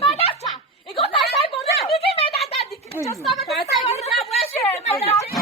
مدرچم ایگو تایسای برده میگی میدن دادی که جستا به تایسای برده باشه مدرچم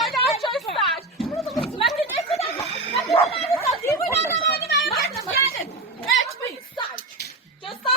مدرچم استاش من که نمیدونم من دیوونه ندارم اچ بی استاش جستا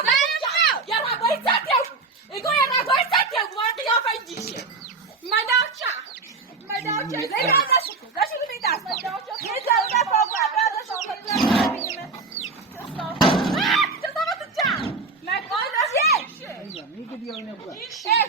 یا ربای ساتیو ایگو یا ربای ساتیو وار قیافه دیشه مدرچم لیلا نشکو داشتی ببین دست مدرچم یه ضربه فوق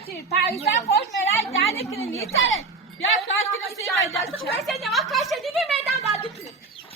Eti, Paris'ten koş merak derdi ki niçin? Ya kaç kilo sevmeden. Ben seni ama kaç dedi meydan derdi ki.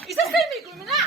İse sevmiyorum ne?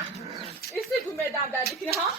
İse gümeden derdi ki ha?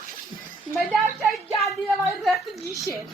Meydan şey geldi ya var rastı dişe.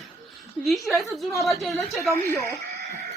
Dişe ise cunara celle çedamıyor.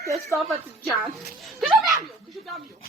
Testafet can. Kışamıyor.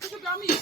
Kışamıyor.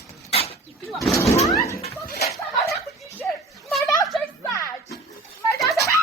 Meydan çok saç. Meydan çok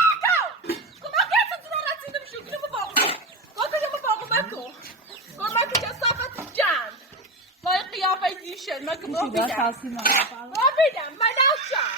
ما که ما بیدم مدرچم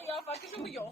قیافه کشو بیو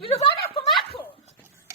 بیلو بابا کمک کن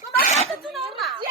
کمکتون اومد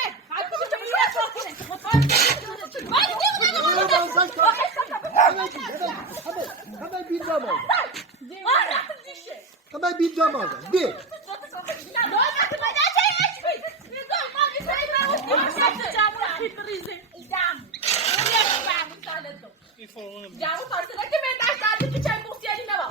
جامو پارسه که مدرش دادی که چند بوسیاری نبا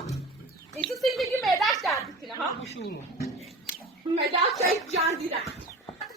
ایسو سی میگی مدرش دادی که ها مدرش جان دیره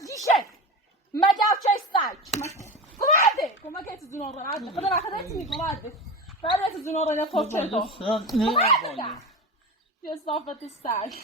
دیشه مدرش سایت کماده کمکت زنور را خدا را خدا چی کماده فرات زنور را فوتر دو کماده یه صافت سایت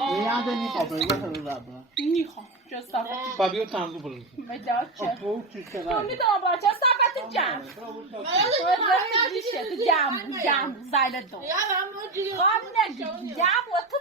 یاده نیخوام Fabio tanto per مدرچه تو میدونم با چه صافت جان جام زایل دو جام و تو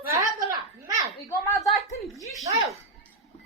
ایگو ما زایل دیش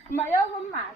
مایا و مار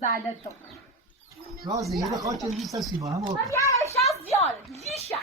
زایل دو رازی یه خاک لیست هستی با هم من یه شاز زیاره دیشه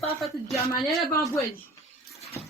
صافت الجمالية بابويدي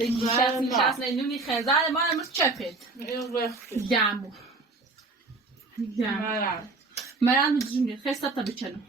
نشاس نينوني خزان ما نمس شفت جامو مران مدجوني خيستا تبيشنو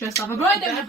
شو صافت بويدم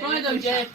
بويدم جاي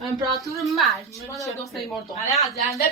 امبراطور مارش بويدم دوستي مردو أنا عندي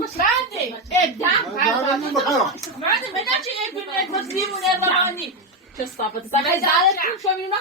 بس ماندي دام ماندي ما داشي يقول لك مسلمون يرماني شو صافت زالت شو مينا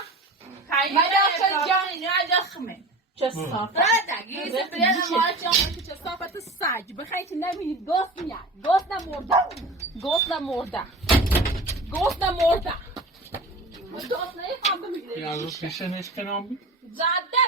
ما داشي جاني نادخمه چه صافت دیگه سپریان مارچم چه صافت ساج بخیر نمی‌بینی گوست میاد گوست نمورده من دوست نمی‌خوام بمیره Yalnız kışın eşken زاده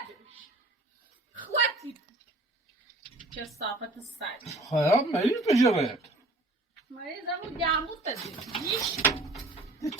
خواتی چه صافت ساج Hayır, meyil بجرد. مریضم رو جاموس بدید دیش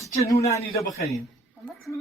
تجنونانی ده بخرين.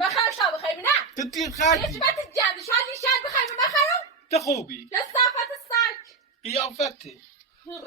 بخیر شو بخیر نه تدي هیچ خاطي. وقت جان شادی شاد بخیر بخیرم تخوبي. چه صافت ساج قيافتي.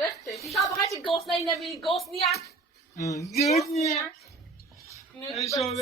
رخته شو بخیر چه گوست نمی‌بینی گوست نیاد جودني. ايش هو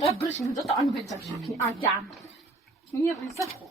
ده؟ برش من دوتا آن بيتر شكني أرجعم نية بيسخو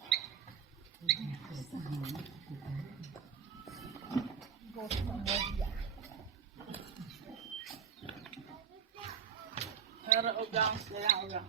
هرا أوجام سلام أوجام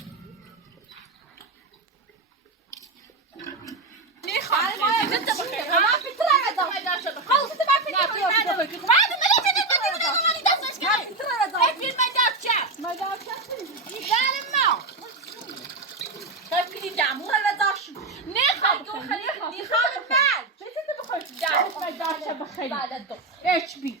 ايش بي؟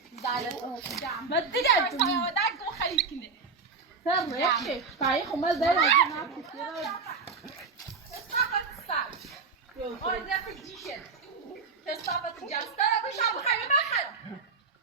ما تدري فرقه فايق وما زال عندنا كثير استقبلت الصعب أنا في الجيشة استقبلت الجان استرى بشاب خيمة ما خير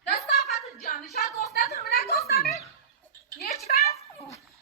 استقبلت الجان شاد دوستات ولا دوستامي ليش بس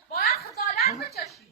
باید خجالت بکشی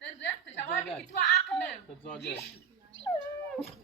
درخته شما میگی تو عقله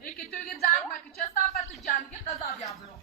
ای که توی درد مکی چه صفت جنگی قضا بیابرو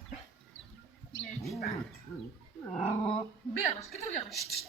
بیارش که تو بیارش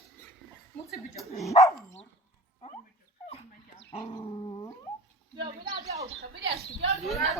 موتی بیجا بیا بینا بیا بخه بیارش که بیا بینا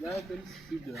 لا بالسبيدة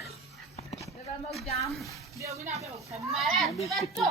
بابا مودام بیا بینا بیا بخه مرد تو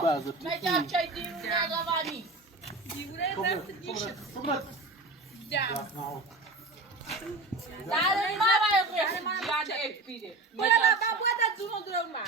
مجاب چای دیوونه قوانی دیوونه رفت دیشه دام زالن ما باید یاد اکبیره باید باید از دون درون ما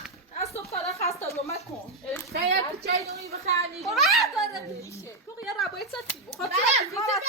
از تو کار خسته رو مکن باید چای نمی بخانی باید داره دیشه تو یه رابطه چی بخواد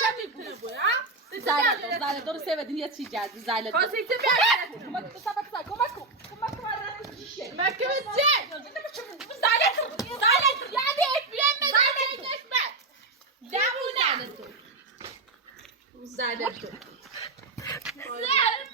چه میکنه باید زالن دور سه بدین چی جد زالن خاصی تو بیاد کمک تو سبب سا کمک کمک دیشه مکه بچه زالن یاد اکبیره زالن نشبت دمونه تو زالن تو زالن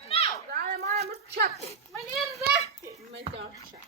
ما متشبه من يرزقك مدافع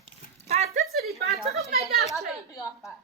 فاتسري فاتخذ مدافع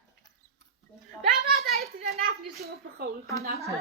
ده ما دايت نافني سوق بخول خنافه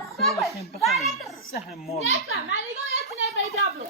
سهم مور نفهم ما يقول يتنا بيدابلو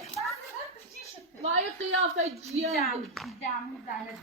ما قيافه جيان دام زالن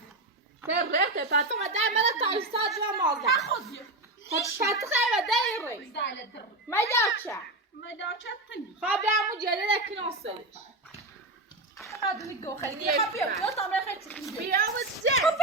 فرقت فاطمه دائما تايستاج وما تاخذ خد فاتخه دايري زالن مدافع تني خابي عمو جلالك نوصل هذا اللي جو خليني خابي يا طعم خيت بيا وزين خابي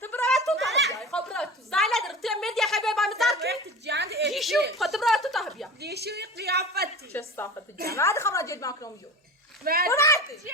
تبراتو طهبيا خبراتو زعلت رتمد يا خابي ما متارك تجان ايش شو خبراتو طهبيا ليش قيافتي شو الصافه الجان هذا خبر جد معك يوم يوم وراتي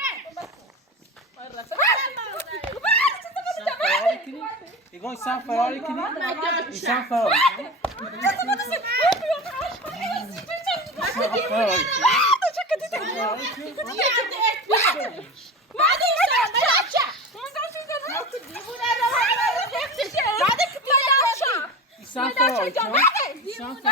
يقول إنسان فراري كني إنسان فراري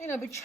اینا بچه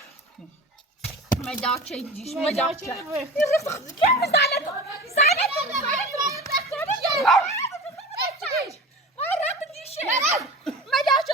مداچه دیش مداچه کم زالتو ما رات دیشه مداچه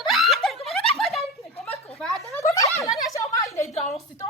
انا شو ما يدري دراسي تو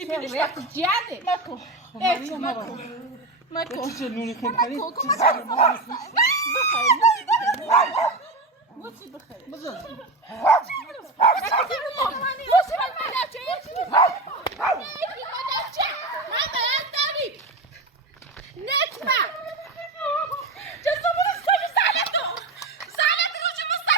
يبينش ماكو جاده ماكو ماكو تجنوني كم خلي موتي بخير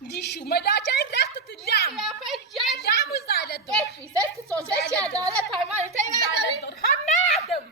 ديشو ما داچه درخت تجام یا فجر جام زالتو افی سرت تو چه عدالت فرمان زالتو هم ندم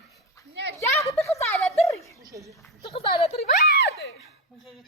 جام تخزالتری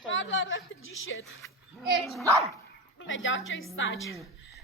بعد رفت جیشت ايش ما داچه ساج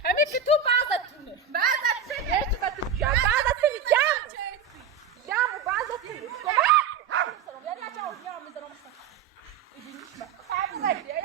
همین که تو بعضتونه ايش بتجام بعضتون جام و بعضتون کمک یا چاو یا میذارم ایدیش با فهمیدی یا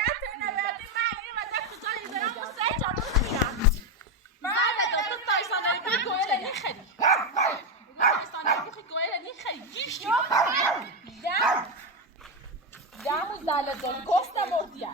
تنا دامو زالتون کوستا مورتیا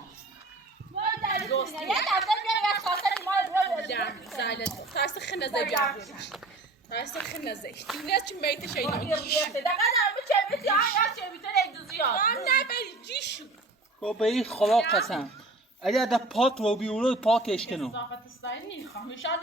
دوست یا دفتر یا خاطر ما دام زالتون تاس خنه زبیان تاس خنه زی دنیا چه میت شی نمیشه دقیقاً همه چه میتی آیا چه میتی ایدوزیان نه بری جیشو کو به این خدا قسم اگر در پات و بیورو پاکش کنم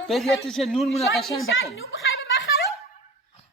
بدیت چه نون مونه قشنگ بخیر نون بخیر بخرم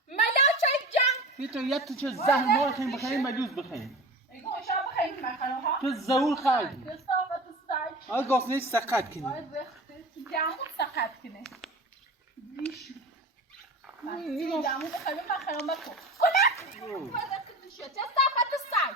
ملا چای جان تو یه تو چه زهر مار خیم بخیر ملوز بخیر خیلی مخنم ها تو زور خواهی کسافت سگ آی گفت سقط کنی آی وقتی جمعون سقط کنه بیشو جمعون خیلی مخنم بکن کنه وقتی بیشه کسافت سگ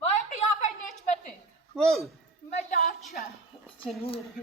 وای قیافه نجمته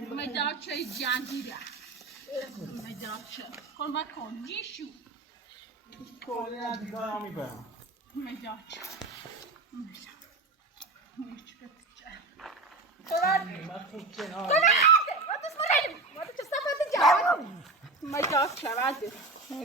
مدارچه جنگیره مدارچه کن بکن بیشو کلی از دیگاه ها میبرم مدارچه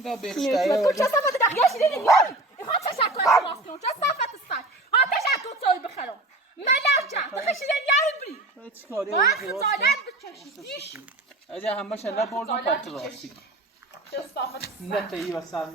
دا بیشتایی چه صفت دخیاشی دیدی میاری میخواد تشکر اخلاص کنم چه صفت سگ ها تشکر سایی بخرم ملرچه تخشی دیدی بری چیکاری با خجالت بکشی دیش اجا همش نه بردم پات راستی چه صفت سگ نتایی و سرما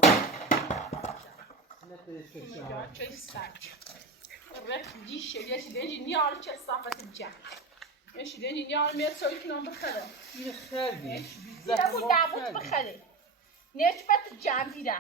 چه سگ رفت دیشه یشی دیدی نیار چه صفت جه یشی دیدی نیار میاد سایی کنم بخرم این خیلی زیره بود دعوت بخره نجبت جنبیره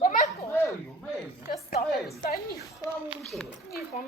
با من کن که صاحب سن میخورم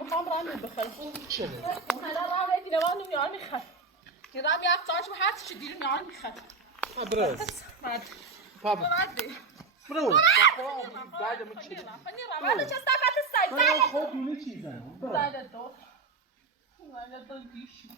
میخوام رمی بخرم چرا؟ هلا رمی دیره وان میار میخواد رمی افتارش به هر چی دیر میار میخواد برس بعد برو بعد ما چی؟ بعد چه صفت سای برو خود دونه چیزن زده دو دیشو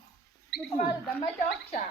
بعد دمه داکشه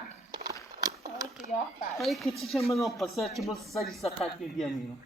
های کچی چه منو پسر چه برو سری سقط که بیامینو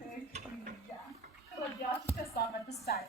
رجعت كصافة الساج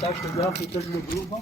tá chegando, fica no grupo.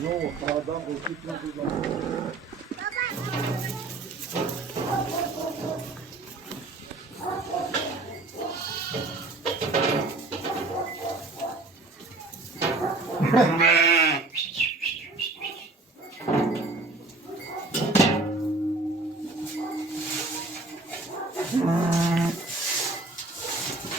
João, para dar um pouquinho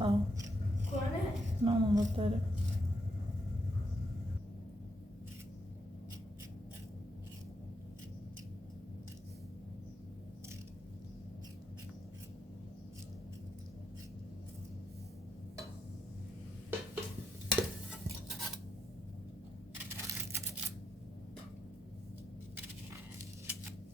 اه. کنه نه ماما داره